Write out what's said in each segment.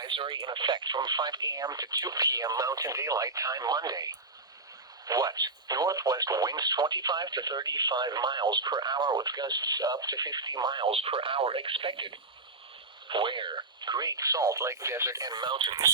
advisory in effect from 5 a.m. to 2 p.m. Mountain Daylight Time Monday. What? Northwest winds 25 to 35 miles per hour with gusts up to 50 miles per hour expected. Where? Great Salt Lake Desert and Mountains.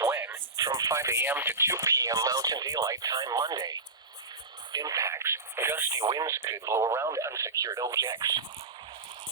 When? From 5 a.m. to 2 p.m. Mountain Daylight Time Monday. Impacts. Gusty winds could blow around unsecured objects.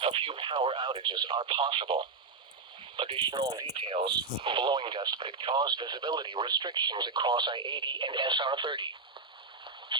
A few power outages are possible. Additional details. Blowing dust could cause visibility restrictions across I-80 and SR-30.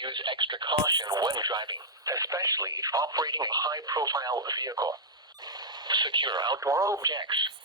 Use extra caution when driving, especially if operating a high-profile vehicle. Secure outdoor objects.